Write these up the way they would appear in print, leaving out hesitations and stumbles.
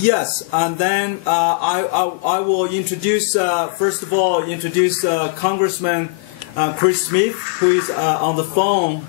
Yes, and then I will introduce, first of all, Congressman Chris Smith, who is on the phone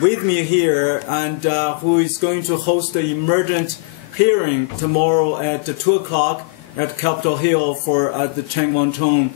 with me here, and who is going to host the emergent hearing tomorrow at 2 o'clock at Capitol Hill for the Chen Guangcheng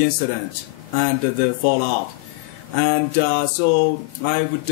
incident and the fallout. And so I would,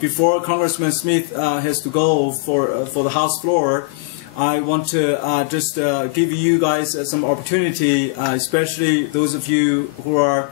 before Congressman Smith has to go for the House floor, I want to just give you guys some opportunity, especially those of you who are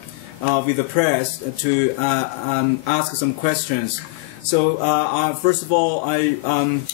with the press, to ask some questions. So first of all, I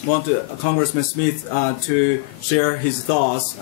want Congressman Smith to share his thoughts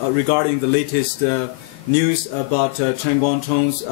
regarding the latest news about Chen Guangcheng's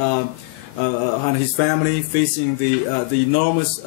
and his family facing the enormous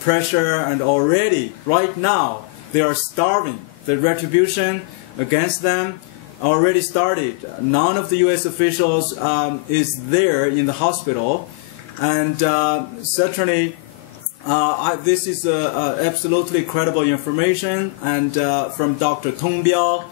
pressure, and already, right now, they are starving. The retribution against them already started. None of the U.S. officials is there in the hospital, and certainly this is absolutely credible information, and from Dr. Tong Biao,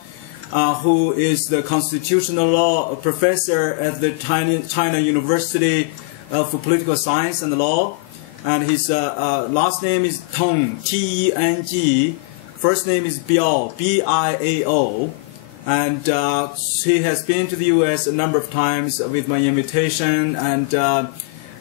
who is the constitutional law professor at the China University for Political Science and Law, and his last name is Tong, T-E-N-G, first name is Biao, B-I-A-O, and he has been to the U.S. a number of times with my invitation, and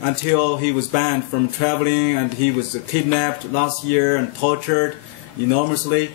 until he was banned from traveling, and he was kidnapped last year and tortured enormously.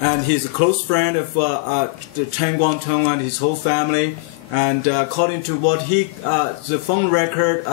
And he's a close friend of Chen Guangcheng and his whole family. And according to what the phone record,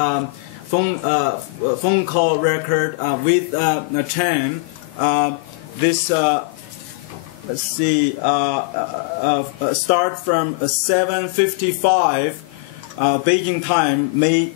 phone call record with Chen, this let's see, start from 7:55 Beijing time, May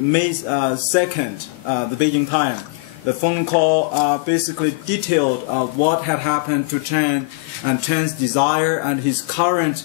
2nd, the Beijing time. The phone call basically detailed what had happened to Chen and Chen's desire and his current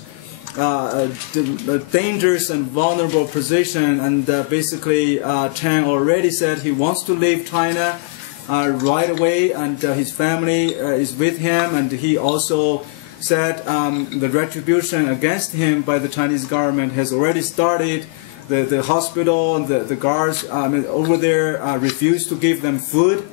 dangerous and vulnerable position. And basically, Chen already said he wants to leave China right away, and his family is with him. And he also said the retribution against him by the Chinese government has already started. The hospital and the guards over there refused to give them food,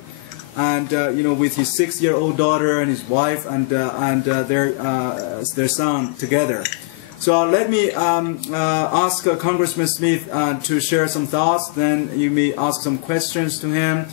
and with his 6-year-old daughter and his wife and their son together. So let me ask Congressman Smith to share some thoughts. Then you may ask some questions to him.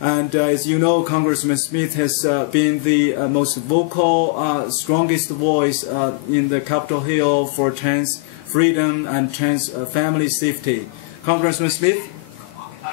And as you know, Congressman Smith has been the most vocal, strongest voice in the Capitol Hill for Chen's freedom and Chen's family safety. Congressman Smith?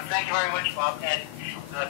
Thank you very much, Bob, and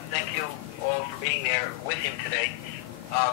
thank you all for being there with him today.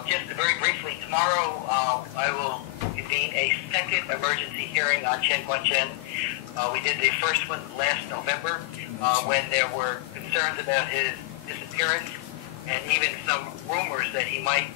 Just very briefly, tomorrow I will convene a second emergency hearing on Chen Guangcheng. We did the first one last November when there were concerns about his disappearance and even some rumors that he might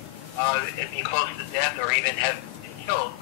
be close to death or even have been killed.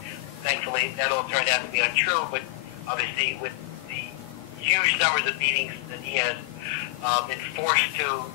Thankfully, that all turned out to be untrue, but obviously with the huge numbers of beatings that he has been forced to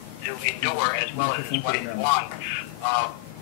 endure, as well as his wife Wang,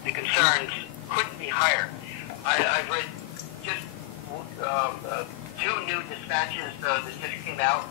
the concerns couldn't be higher. I've read just 2 new dispatches that just came out.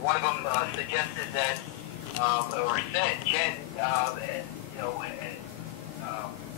One of them suggested that, or said, Chen,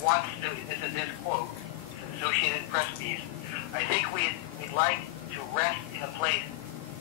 wants to, this is his quote, Associated Press piece, I think we'd like to rest in a place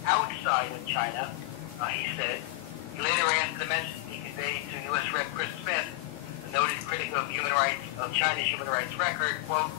outside of China, he said. He later asked the message he conveyed to U.S. Rep. Chris Smith, a noted critic of human rights, of China's human rights record, quote,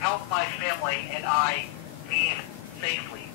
help my family and I leave safely.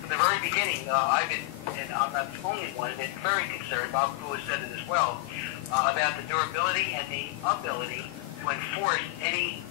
From the very beginning, I've been, and I'm not the only one, been very concerned, Bob Fu has said it as well, about the durability and the ability to enforce any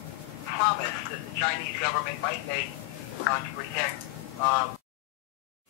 promise that the Chinese government might make to protect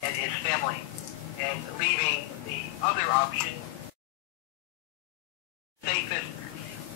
and his family, and leaving the other option, safest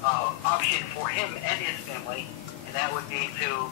option for him and his family, and that would be to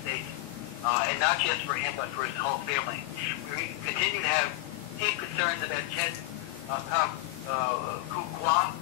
States, and not just for him, but for his whole family. We continue to have deep concerns about Chen Guangcheng,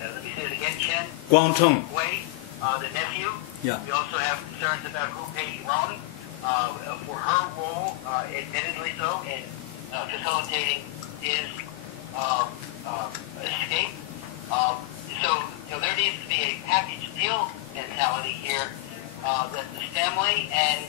let me say it again, Chen Guangcheng. Wei, the nephew. Yeah. We also have concerns about Hu Pei-ron for her role, admittedly so, in facilitating his escape. So there needs to be a package deal mentality here that the family and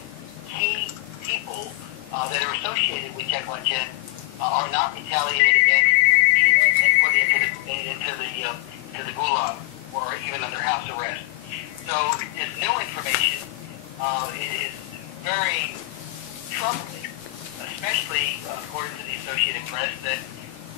key people that are associated with Chen Guangcheng are not retaliated against and put into the gulag or even under house arrest. So this new information is very troubling, especially according to the Associated Press, that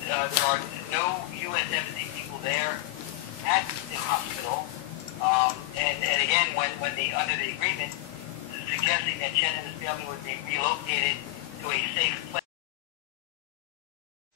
there are no U.S. Embassy people there at the hospital. And again, when under the agreement, suggesting that Chen and his family would be relocated to a safe place,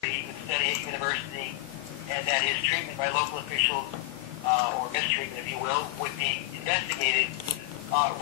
he would study at university, and that his treatment by local officials, or mistreatment, if you will, would be investigated,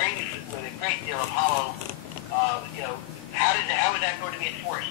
rings with a great deal of hollow. How is that going to be enforced?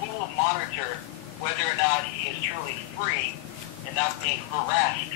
Who will monitor whether or not he is truly free and not being harassed?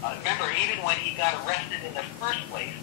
Remember, even when he got arrested in the first place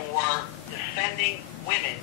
for defending women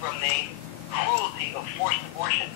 from the cruelty of forced abortion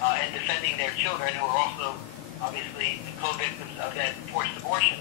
and defending their children, who are also obviously co-victims of that forced abortion,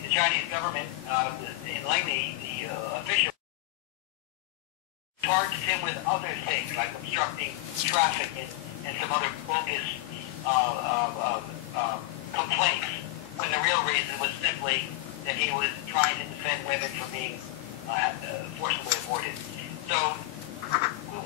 the Chinese government, in Langley, the official, charged him with other things like obstructing traffic and some other bogus complaints, when the real reason was simply that he was trying to defend women from being forcibly aborted. So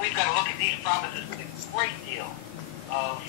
we've got to look at these promises with a great deal of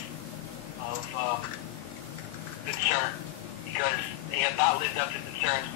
concern, because they have not lived up to concerns.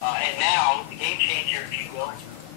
And now, the game changer, if you will,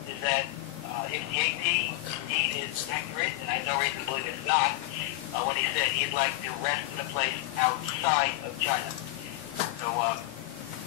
is that if the AP indeed is accurate, and I have no reason to believe it's not, when he said he'd like to rest in a place outside of China. So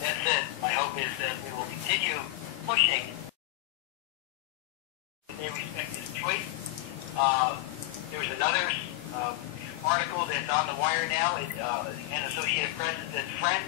that said, my hope is that we will continue pushing. They respect his choice. There's another article that's on the wire now, and Associated Press, that friend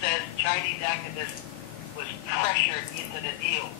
says Chinese activist was pressured into the deal,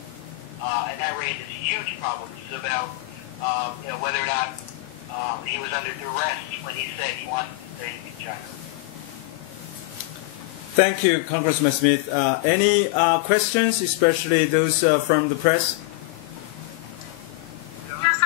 and that raises huge problems about whether or not he was under duress when he said he wanted to stay in China. Thank you, Congressman Smith. Any questions, especially those from the press? Yes,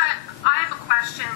I have a question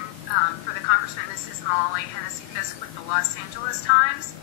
for the Congressman. This is Molly Hennessy Fisk with the Los Angeles Times.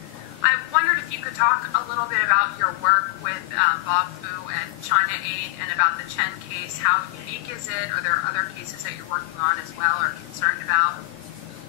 I wondered if you could talk a little bit about your work with Bob Fu and China Aid, and about the Chen case. How unique is it? Are there other cases that you're working on as well, or concerned about?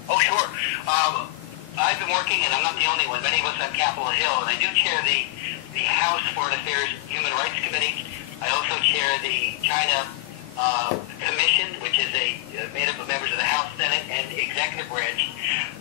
Oh, sure. I've been working, and I'm not the only one, many of us on Capitol Hill, and I do chair the House Foreign Affairs Human Rights Committee. I also chair the China Commission, which is made up of members of the House, Senate, and the Executive Branch.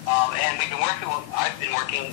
And I've been working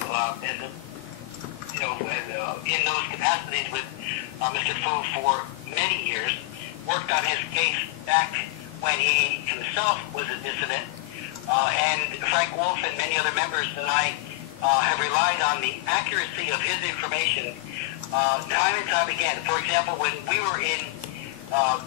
in those capacities with Mr. Fu for many years. Worked on his case back when he himself was a dissident. And Frank Wolf and many other members and I have relied on the accuracy of his information time and time again. For example, when we were in,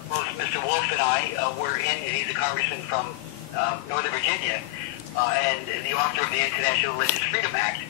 both Mr. Wolf and I were in, and he's a congressman from Northern Virginia, and the author of the International Religious Freedom Act,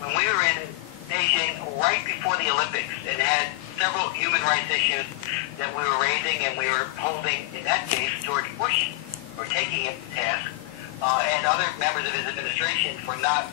when we were in Beijing right before the Olympics and had several human rights issues that we were raising, and we were holding, in that case, George Bush, or taking him to task, and other members of his administration for not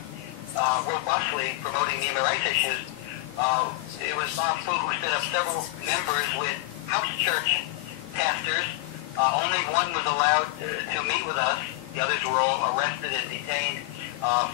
robustly promoting the human rights issues. It was Bob Fu who set up several members with house church pastors. Only one was allowed to meet with us. The others were all arrested and detained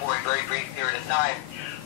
for a very brief period of time.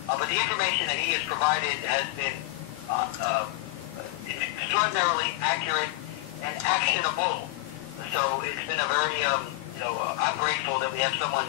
But the information that he has provided has been extraordinarily accurate and actionable. So it's been a very, I'm grateful that we have someone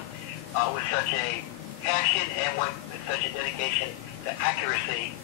with such a passion and with such a dedication to accuracy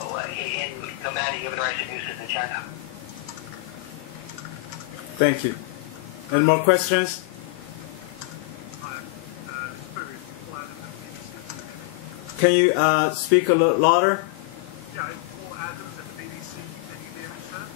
in combating human rights abuses in China. Thank you. Any more questions? Can you speak a little louder? Yeah, it's Paul Adams at the BBC. Can you hear me, sir?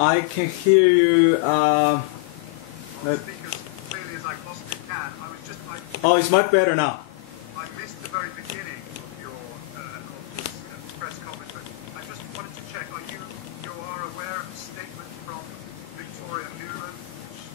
I can hear you. I'll speak as clearly as I possibly can. Oh, it's much better now. I missed the very beginning of your of this press conference, but I just wanted to check: you are aware of a statement from Victoria Nuland,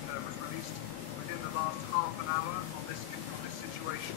which was released within the last half an hour on this situation?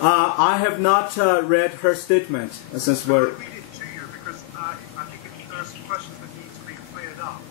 I have not read her statement since we're. I'll read it to you because I think there are some questions that need to be cleared up.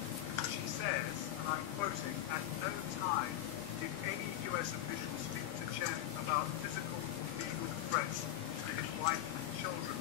She says, and I'm quoting, "At no time did any U.S. official speak to Chen about physical or legal threats to his wife and children,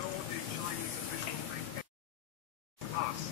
nor did Chinese officials make any to us.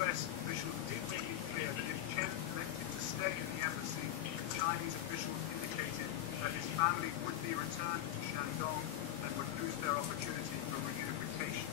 U.S. officials did make it clear that if Chen elected to stay in the embassy, Chinese officials indicated that his family would be returned to Shandong and would lose their opportunity for reunification.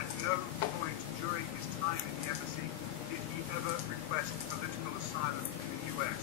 At no point during his time in the embassy did he ever request political asylum in the U.S.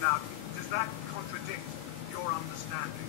Now, does that contradict your understanding?"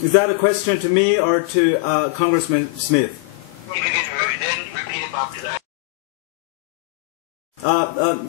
Is that a question to me or to Congressman Smith? You can then repeat it, Bob, because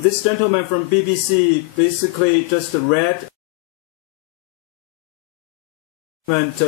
This gentleman from BBC basically just read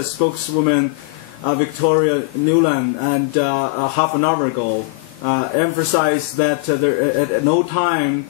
spokeswoman Victoria Nuland and half an hour ago emphasized that at no time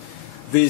the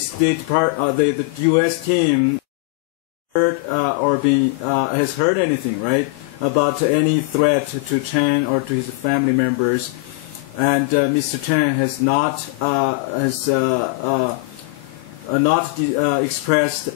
U.S. team heard has heard anything, right, about any threat to Chen or to his family members, and Mr. Chen has not expressed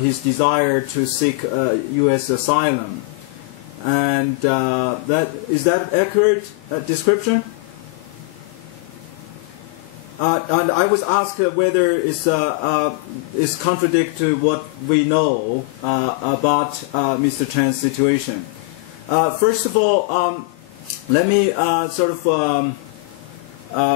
his desire to seek U.S. asylum. And is that accurate description? And I was asked whether it's contradict to what we know about Mr. Chen's situation. First of all, let me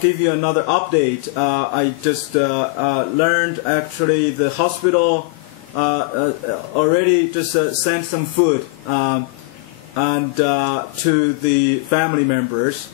give you another update. I just learned actually the hospital already just sent some food and to the family members,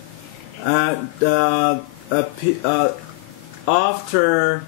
and after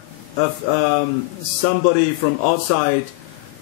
somebody from outside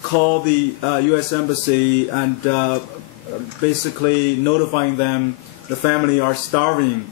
called the U.S. Embassy and basically notifying them the family are starving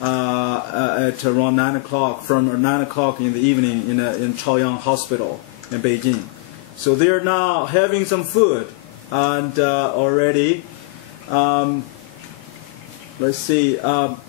at around 9 o'clock, from 9 o'clock in the evening in Chaoyang Hospital in Beijing. So they're now having some food, and already, let's see, from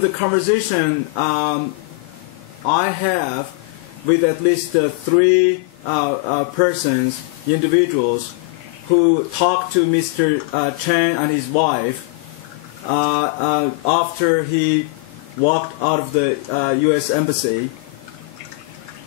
the conversation I have with at least 3 individuals who talked to Mr. Chen and his wife after he walked out of the U.S. Embassy.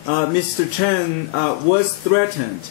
Mr. Chen was threatened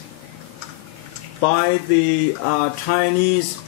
by the Chinese,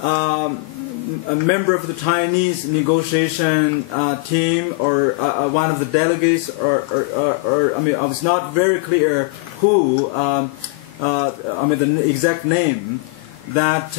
a member of the Chinese negotiation team, or one of the delegates, or I mean, I was not very clear who, the exact name, that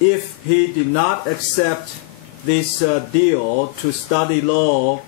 if he did not accept this deal to study law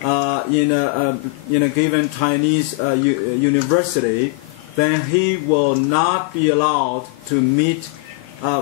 in a given Chinese university, then he will not be allowed to meet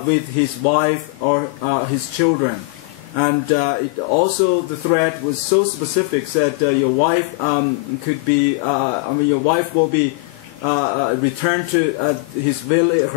with his wife or his children. And also the threat was so specific that your wife could be, your wife will be returned to his village,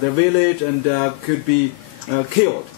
their village, and could be killed.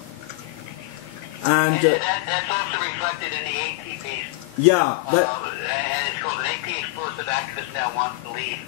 And that's also reflected in the AP piece. Yeah. And it's called an AP explosive activist now wants to leave.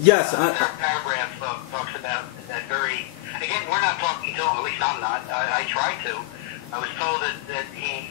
Yes. Their paragraph talks about that very. Again, we're not talking to him. At least I'm not. I tried to. I was told that he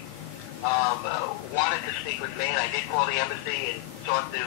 wanted to speak with me, and I did call the embassy and sought to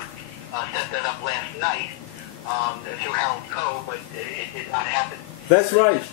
set that up last night through Harold Coe, but it did not happen. That's right.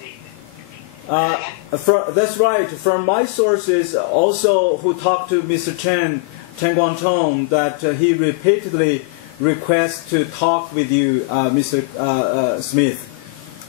That's right. From my sources, also who talked to Mr. Chen Guangcheng, that he repeatedly request to talk with you, Mr. Smith,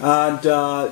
and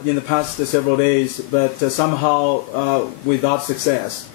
in the past several days, but somehow without success.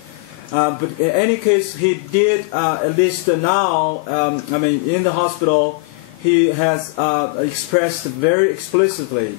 But in any case, he did, at least now, in the hospital, he has expressed very explicitly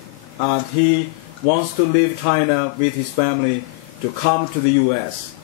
he wants to leave China with his family to come to the U.S.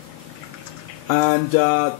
And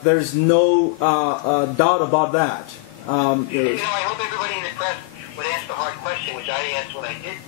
there's no doubt about that. I hope everybody in the press would ask the hard question, which I asked when I did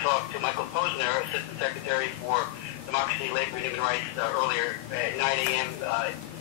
talk to Michael Posner, Assistant Secretary for Democracy, Labor, and Human Rights earlier at 9 a.m.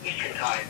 Eastern Time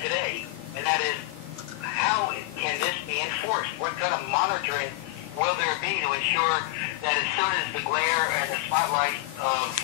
today, and that is, how can this be enforced? What kind of monitoring will there be to ensure that as soon as the glare and the spotlight of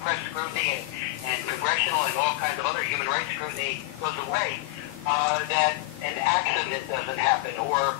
press scrutiny and congressional and all kinds of other human rights scrutiny goes away, that an accident doesn't happen, or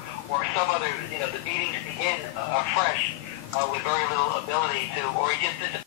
some other, the beatings begin afresh with very little ability to, or he just disappears.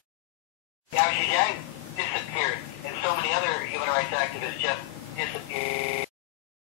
Yao Zhejiang disappeared, and so many other human rights activists just disappeared.